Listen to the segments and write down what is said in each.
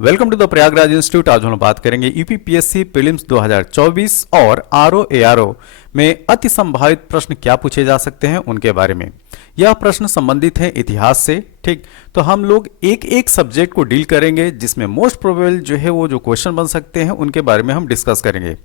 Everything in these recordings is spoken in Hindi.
Welcome to the Prayagraj institute. आज हम बात करेंगे यूपीपीएससी प्रीलिम्स 2024 और आरओ एआरओ में अति संभावित प्रश्न क्या पूछे जा सकते हैं उनके बारे में। यह प्रश्न संबंधित है इतिहास से। ठीक, तो हम लोग एक एक सब्जेक्ट को डील करेंगे जिसमें मोस्ट प्रोबेबल जो है वो जो क्वेश्चन बन सकते हैं उनके बारे में हम डिस्कस करेंगे।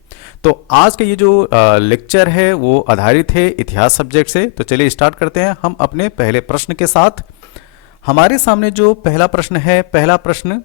तो आज का ये जो लेक्चर है वो आधारित है इतिहास सब्जेक्ट से। तो चलिए स्टार्ट करते हैं हम अपने पहले प्रश्न के साथ। हमारे सामने जो पहला प्रश्न है, पहला प्रश्न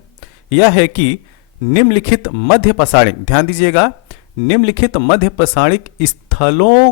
यह है कि निम्नलिखित मध्य पसाणिक, ध्यान दीजिएगा, निम्नलिखित मध्य पसाणिक स्थलों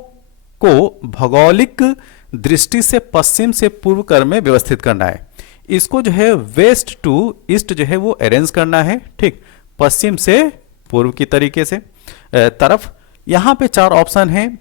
को भौगोलिक दृष्टि से पश्चिम से पूर्व क्रम में व्यवस्थित करना है। इसको जो है वेस्ट टू ईस्ट जो है वो अरेंज करना है। ठीक, पश्चिम से पूर्व की तरीके से तरफ। यहां पे चार ऑप्शन हैं,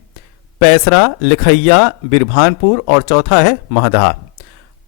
पैसरा, लिखैया, बिरभानपुर और चौथा है महदहा।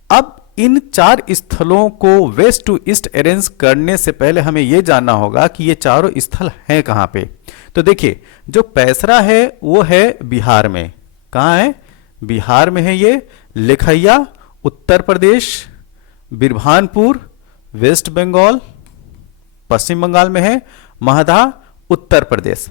अब इन चार स्थलों को वेस्ट टू ईस्ट अरेंज करने से पहले हमें यह जानना होगा कि ये चारों स्थल हैं कहां पे। तो देखिए, जो पैसरा है वो है बिहार में। कहां है? बिहार में है ये। लिखैया उत्तर प्रदेश, बिरभानपुर वेस्ट बंगाल पश्चिम बंगाल में है, महदहा उत्तर प्रदेश।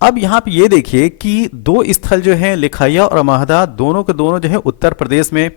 अब यहां पे ये देखिए कि दो स्थल जो हैं लिखैया और महदहा दोनों के दोनों जो है उत्तर प्रदेश में।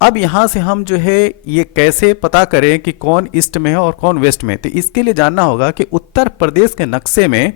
अब यहां से हम जो है ये कैसे पता करें कि कौन ईस्ट में है और कौन वेस्ट में? तो इसके लिए जानना होगा कि उत्तर प्रदेश के नक्शे में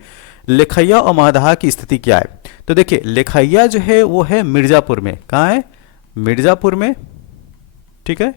लिखैया और महदहा की स्थिति क्या है। तो देखिए, लिखैया जो है वो है मिर्जापुर में। कहाँ है? मिर्जापुर में। ठीक है,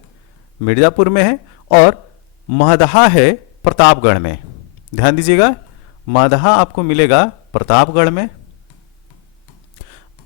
मिर्जापुर में है। और महदहा है प्रतापगढ़ में। ध्यान दीजिएगा, महदहा आपको मिलेगा प्रतापगढ़ में।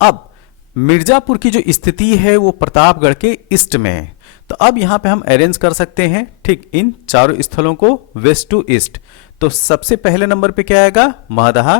अब मिर्जापुर की जो स्थिति है वो प्रतापगढ़ के ईस्ट में है। तो अब यहां पे हम अरेंज कर सकते हैं, ठीक, इन चारों स्थलों को वेस्ट टू ईस्ट। तो सबसे पहले नंबर पे क्या आएगा? महदहा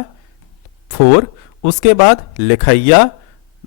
4, उसके बाद लिखैया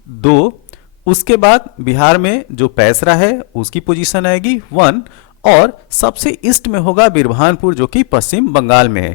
2, उसके बाद बिहार में जो पैसरा है उसकी पोजीशन आएगी 1 और सबसे ईस्ट में होगा बिरभानपुर जो कि पश्चिम बंगाल में है।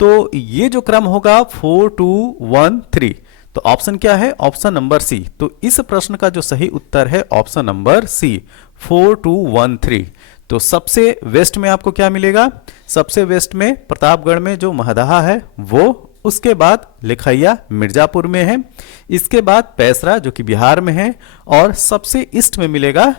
तो ये जो क्रम होगा 4 2 1 3। तो ऑप्शन क्या है? Option number C. तो इस प्रश्न का जो सही उत्तर है ऑप्शन नंबर सी, 4 2 1 3। तो सबसे वेस्ट में आपको क्या मिलेगा? सबसे वेस्ट में प्रतापगढ़ में जो महदहा है वो, उसके बाद लिखैया मिर्जापुर में है, इसके बाद पैसरा जो कि बिहार में है और सबसे ईस्ट में मिलेगा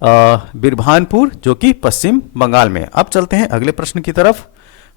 बिरभानपुर जो कि पश्चिम बंगाल में। अब चलते हैं अगले प्रश्न की तरफ।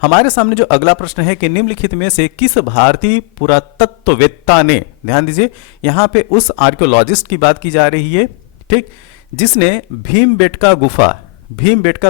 हमारे सामने जो अगला प्रश्न है कि निम्नलिखित में से किस भारतीय पुरातत्ववेत्ता ने, ध्यान दीजिए यहां पे उस आर्कियोलॉजिस्ट की बात की जा रही है, ठीक, जिसने भीमबेटका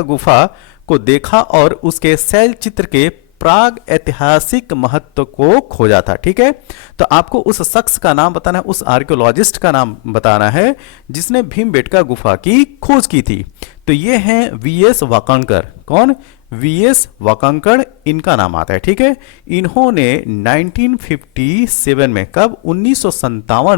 गुफा को देखा और उसके शैल चित्र के प्राग ऐतिहासिक महत्व को खोजा था। ठीक है, तो आपको उस शख्स का नाम बताना है, उस आर्कियोलॉजिस्ट का नाम बताना है जिसने भीमबेटका गुफा की खोज की थी। तो ये हैं वीएस वाकांकर। कौन? वीएस वाकांकर इनका नाम आता है। ठीक है, इन्होंने 1957 में, कब? 1957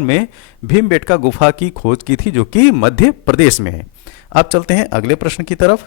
में भीमबेटका गुफा की खोज की थी जो कि मध्य प्रदेश में है। अब चलते हैं अगले प्रश्न की तरफ।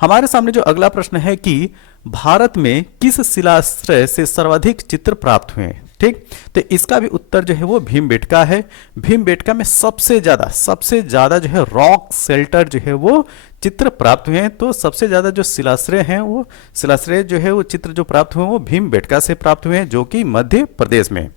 हमारे सामने जो अगला प्रश्न है कि भारत में किस शिलाश्रय से सर्वाधिक चित्र प्राप्त हुए हैं। ठीक, तो इसका भी उत्तर जो है वो भीमबेटका है। भीमबेटका में सबसे ज्यादा जो है रॉक शेल्टर जो है वो चित्र प्राप्त हुए हैं। तो सबसे ज्यादा जो शिलाश्रय हैं वो शिलाश्रय जो है वो चित्र जो प्राप्त हुए हैं वो भीमबेटका से प्राप्त हुए हैं जो कि मध्य प्रदेश में।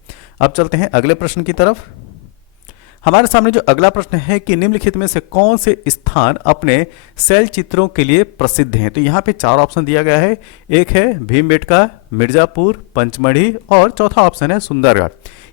अब चलते हैं अगले प्रश्न की तरफ। हमारे सामने जो अगला प्रश्न है कि निम्नलिखित में से कौन से स्थान अपने शैल चित्रों के लिए प्रसिद्ध हैं। तो यहाँ पे चार ऑप्शन दिया गया है, एक है भीमबेटका, मिर्जापुर, पंचमढ़ी और चौथा ऑप्शन है सुंदरगढ़।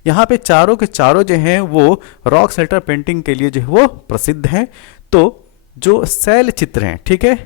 यहाँ पे चारों के चारों जो हैं वो रॉक शेल्टर पेंटिंग के लिए जो है वो प्रसिद्ध हैं। तो जो शैल चित्र हैं, ठीक है,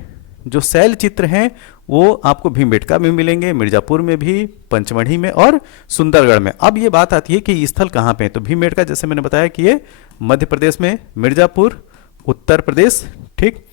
जो शैल चित्र हैं वो आपको भीमबेटका में मिलेंगे, मिर्जापुर में भी, पंचमढ़ी में और सुंदरगढ़ में। अब ये बात आती है कि ये स्थल कहाँ पे हैं। तो भीमबेटका जैसे मैंने बताया कि ये मध्य प्रदेश में, मिर्जापुर उत्तर प्रदेश, ठीक,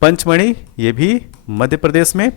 पंचमढ़ी ये भी मध्य प्रदेश में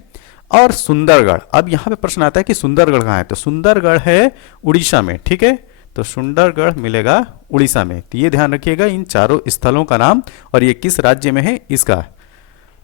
और सुंदरगढ़। अब यहाँ पे प्रश्न आता है कि सुंदरगढ़ कहाँ है। तो सुंदरगढ़ है उड़ीसा में। ठीक है, तो सुंदरगढ़ मिलेगा उड़ीसा में। तो ये ध्यान रखिएगा इन चारों स्थलों का नाम और ये किस राज्य में है इसका।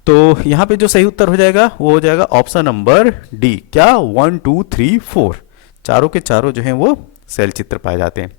तो यहां पे जो सही उत्तर हो जाएगा वो हो जाएगा ऑप्शन नंबर डी। क्या? 1 2 3 4 चारों के चारों जो हैं वो शैल चित्र पाए जाते हैं।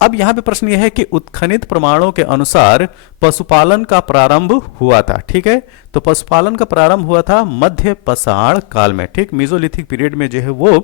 अब यहां पे प्रश्न यह है कि उत्खनित प्रमाणों के अनुसार पशुपालन का प्रारंभ हुआ था। ठीक है, तो पशुपालन का प्रारंभ हुआ था मध्य पाषाण काल में। ठीक, मेसोलिथिक पीरियड में जो है वो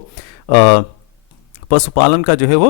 पशुपालन का जो है वो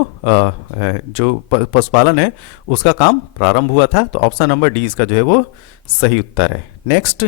जो पशुपालन है उसका काम प्रारंभ हुआ था। तो ऑप्शन नंबर डी इसका जो है वो सही उत्तर है। नेक्स्ट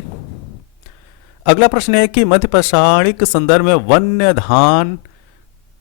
अगला प्रश्न है कि मध्य पाषाणिक संदर्भ में वन्य धान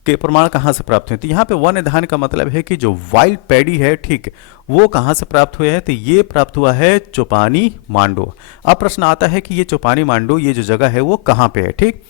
के प्रमाण कहां से प्राप्त हुए? तो यहाँ पे वन्य धान का मतलब है कि जो वाइल्ड पैडी है, ठीक, वो कहां से प्राप्त हुए हैं? तो ये प्राप्त हुआ है चौपानी मांडो। अब प्रश्न आता है कि ये चौपानी मांडो ये जो जगह है वो कहां पे है? ठीक,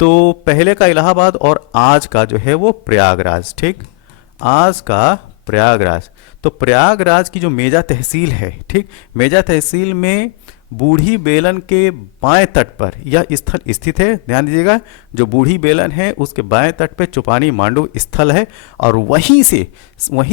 तो पहले का इलाहाबाद और आज का जो है वो प्रयागराज। ठीक, आज का प्रयागराज। तो प्रयागराज की जो मेजा तहसील है, ठीक, मेजा तहसील में बूढ़ी बेलन के बाएं तट पर यह स्थल स्थित है। ध्यान दीजिएगा, जो बूढ़ी बेलन है उसके बाएं तट पे चौपानी मांडू स्थल है और वहीं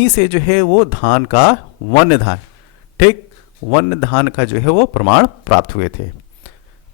से जो है वो धान का वन्य धान, ठीक, वन्य धान का जो है वो प्रमाण प्राप्त हुए थे।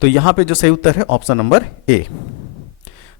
तो यहां पे जो सही उत्तर है ऑप्शन नंबर ए।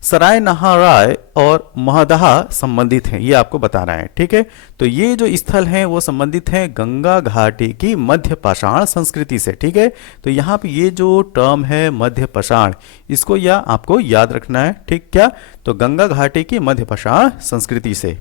सराय नहाराय और महदहा संबंधित हैं, ये आपको बताना है। ठीक है, तो ये जो स्थल हैं वो संबंधित हैं गंगा घाटी की मध्य पाषाण संस्कृति से। ठीक है, तो यहाँ पे ये जो टर्म है मध्य पाषाण, इसको या आपको याद रखना है। ठीक, क्या? तो गंगा घाटी की मध्य पाषाण संस्कृति से।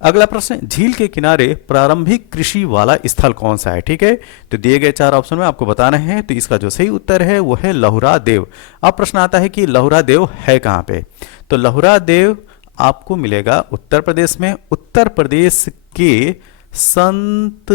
अगला प्रश्न, झील के किनारे प्रारंभिक कृषि वाला स्थल कौन सा है? ठीक है, तो दिए गए 4 ऑप्शन में आपको बताना है। तो इसका जो सही उत्तर है वो है लहुरा देव। अब प्रश्न आता है कि लहुरा देव है कहां पे? तो लहुरा देव आपको मिलेगा उत्तर प्रदेश में, उत्तर प्रदेश के संत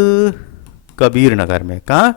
कबीर नगर में। कहां?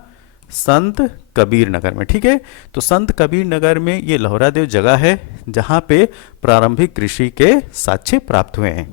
संत कबीर नगर में। ठीक है, तो संत कबीर नगर में ये लहुरा देव जगह है जहां पे प्रारंभिक कृषि के साक्ष्य प्राप्त हुए हैं।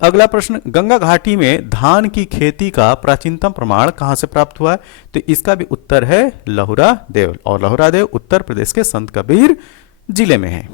अगला प्रश्न, गंगा घाटी में धान की खेती का प्राचीनतम प्रमाण कहां से प्राप्त हुआ है? तो इसका भी उत्तर है लहुरा देव, और लहुरा देव उत्तर प्रदेश के संत कबीर जिले में है।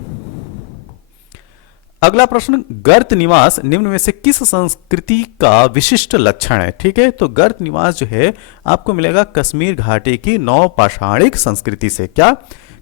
अगला प्रश्न, गर्त निवास निम्न में से किस संस्कृति का विशिष्ट लक्षण है? ठीक है, तो गर्त निवास जो है आपको मिलेगा कश्मीर घाटी की नवपाषाणिक संस्कृति से। क्या?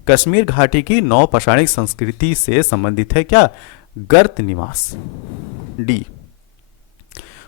कश्मीर घाटी की नवपाषाणिक संस्कृति से संबंधित है क्या? गर्त निवास। डी।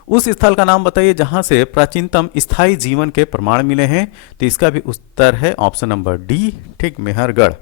उस स्थल का नाम बताइए जहां से प्राचीनतम स्थायी जीवन के प्रमाण मिले हैं। तो इसका भी उत्तर है ऑप्शन नंबर डी, ठीक, मेहरगढ़।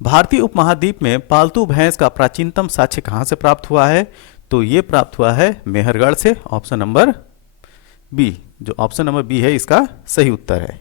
भारतीय उपमहाद्वीप में पालतू भैंस का प्राचीनतम साक्ष्य कहां से प्राप्त हुआ है? तो यह प्राप्त हुआ है मेहरगढ़ से, ऑप्शन नंबर बी। जो ऑप्शन नंबर बी है इसका सही उत्तर है।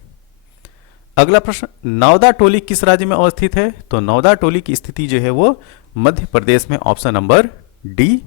अगला प्रश्न, नौदा टोली किस राज्य में अवस्थित है? तो नौदा टोली की स्थिति जो है वो मध्य प्रदेश में, ऑप्शन नंबर डी।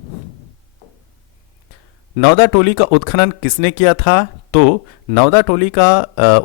नौदा टोली का उत्खनन किसने किया था? तो नौदा टोली का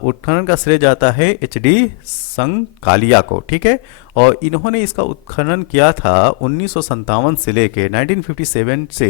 उत्खनन का श्रेय जाता है HD संकालिया को। ठीक है, और इन्होंने इसका उत्खनन किया था 1957 से लेके 1957 से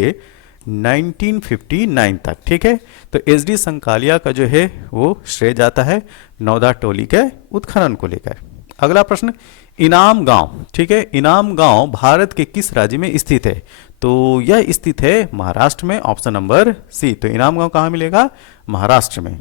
1959 तक। ठीक है, तो HD संकालिया का जो है वो श्रेय जाता है नौदा टोली के उत्खनन को लेकर। अगला प्रश्न, इनाम गांव, ठीक है, इनाम गांव भारत के किस राज्य में स्थित है? तो यह स्थित है महाराष्ट्र में, ऑप्शन नंबर सी। तो इनाम गांव कहां मिलेगा? महाराष्ट्र में।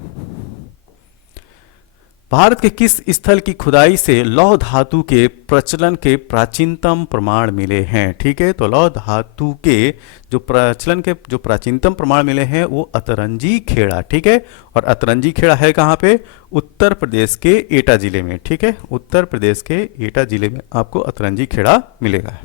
भारत के किस स्थल की खुदाई से लौह धातु के प्रचलन के प्राचीनतम प्रमाण मिले हैं? ठीक है, तो लौह धातु के जो प्रचलन के जो प्राचीनतम प्रमाण मिले हैं वो अतरंजी खेड़ा। ठीक है, और अतरंजी खेड़ा है कहां पे? उत्तर प्रदेश के एटा जिले में। ठीक है, उत्तर प्रदेश के एटा जिले में आपको अतरंजी खेड़ा मिलेगा।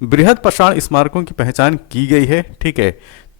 बृहद पाषाण स्मारकों की पहचान की गई है। ठीक है,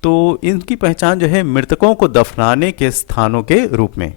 तो इनकी पहचान जो है मृतकों को दफनाने के स्थानों के रूप में।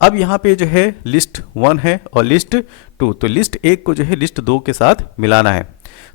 अब यहां पे जो है लिस्ट 1 है और लिस्ट 2, तो लिस्ट 1 को जो है लिस्ट 2 के साथ मिलाना है।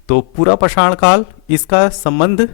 तो पूरा पाषाण काल, इसका संबंध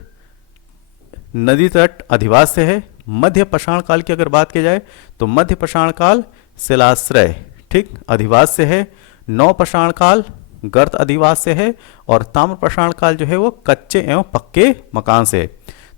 नदी तट अधिवास से है। मध्य पाषाण काल की अगर बात की जाए तो मध्य पाषाण काल शिलाश्रय, ठीक, अधिवास से है। नव पाषाण काल गर्त अधिवास से है, और ताम्र पाषाण काल जो है वो कच्चे एवं पक्के मकान से।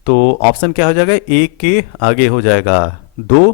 तो ऑप्शन क्या हो जाएगा? ए के आगे हो जाएगा 2,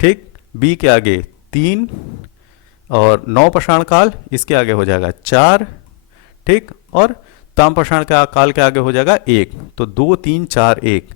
ठीक, बी के आगे 3, और नव पाषाण काल इसके आगे हो जाएगा 4, ठीक, और ताम्र पाषाण काल के आगे हो जाएगा 1। तो 2 3 4 1,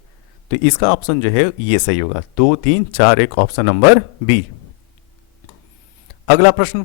तो इसका ऑप्शन जो है ये सही होगा, 2 3 4 1, ऑप्शन नंबर बी। अगला प्रश्न,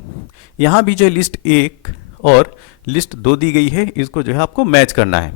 यहां भी जो लिस्ट 1 और लिस्ट 2 दी गई है, इसको जो है आपको मैच करना है।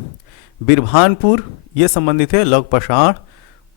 बिरभानपुर ये संबंधित है लौह पाषाण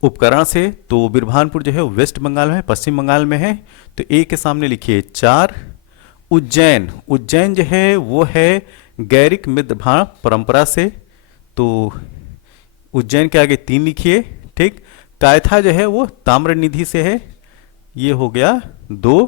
उपकरण से, तो बिरभानपुर जो है वेस्ट बंगाल में, पश्चिम बंगाल में है, तो ए के सामने लिखिए 4। उज्जैन, उज्जैन जो है वो है गैरिक मित्रभाण परंपरा से, तो उज्जैन के आगे 3 लिखिए, ठीक। कायथा जो है वो ताम्रनिधि से है, ये हो गया 2,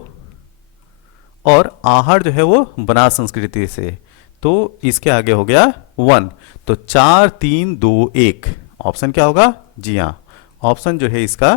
और आहड़ जो है वो बनास संस्कृति से, तो इसके आगे हो गया 1। तो 4 3 2 1 ऑप्शन क्या होगा? जी हाँ, ऑप्शन जो है इसका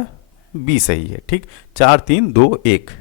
बी सही है, ठीक। 4 3 2 1।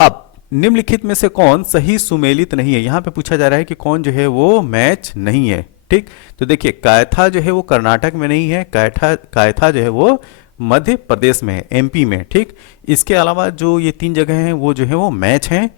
अब निम्नलिखित में से कौन सही सुमेलित नहीं है, यहां पे पूछा जा रहा है कि कौन जो है वो मैच नहीं है, ठीक। तो देखिए कायथा जो है वो कर्नाटक में नहीं है, कायथा जो है वो मध्य प्रदेश में है, एमपी में, ठीक। इसके अलावा जो ये 3 जगह हैं वो जो है वो मैच हैं।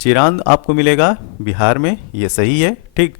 चिरांद आपको मिलेगा बिहार में, ये सही है, ठीक।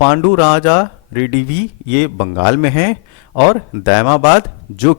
पांडु राजा रेडिवी ये बंगाल में है, और दैमाबाद जो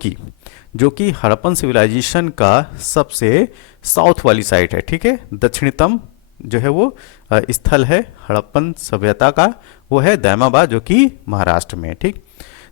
कि हड़प्पन सिविलाइजेशन का सबसे साउथ वाली साइट है, ठीक है। दक्षिणतम जो है वो स्थल है हड़प्पन सभ्यता का, वो है दैमाबाद जो कि महाराष्ट्र में, ठीक।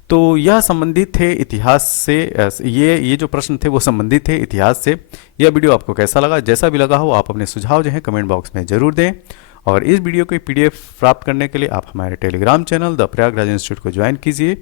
तो यह संबंधित थे इतिहास से, ये जो प्रश्न थे वो संबंधित थे इतिहास से। यह वीडियो आपको कैसा लगा? जैसा भी लगा हो आप अपने सुझाव जो है कमेंट बॉक्स में जरूर दें, और इस वीडियो की PDF प्राप्त करने के लिए आप हमारे Telegram channel the Prayagraj institute को ज्वाइन कीजिए,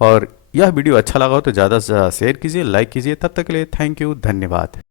और यह वीडियो अच्छा लगा हो तो ज़्यादा से ज़्यादा शेयर कीजिए, लाइक कीजिए। तब तक के लिए थैंक यू, धन्यवाद।